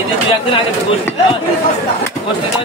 ঈদের 2-1 দিন আগে গোষ্ঠী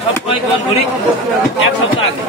সবসময় গোল করি 1 সপ্তাহ আগে।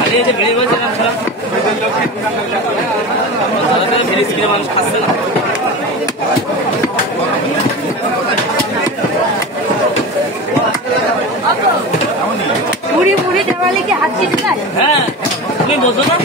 আরে এই যে ভিড় বলছিলাম খেলা ভিড় স্ক্রিনে মানুষ খাচ্ছে না। মুড়ি মুড়ি দেওয়ালে কি হাত দিতে পারে? হ্যাঁ তুমি বোঝো না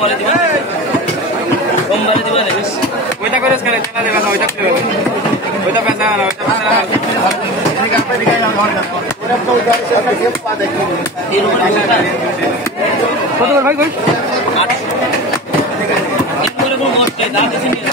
বলে দিবা সোমবারে দিবা না ওইটা করে চালা দেবে না ওইটা খুলে ওইটা পেঁচা না ওইটা কত ভাই ভাই 8 করে কোন বসতে দাম বেশি নিয়ে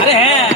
আরে হ্যাঁ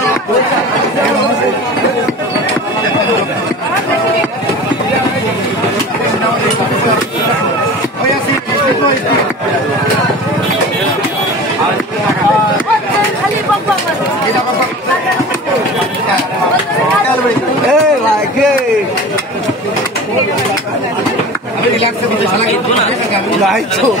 ছোট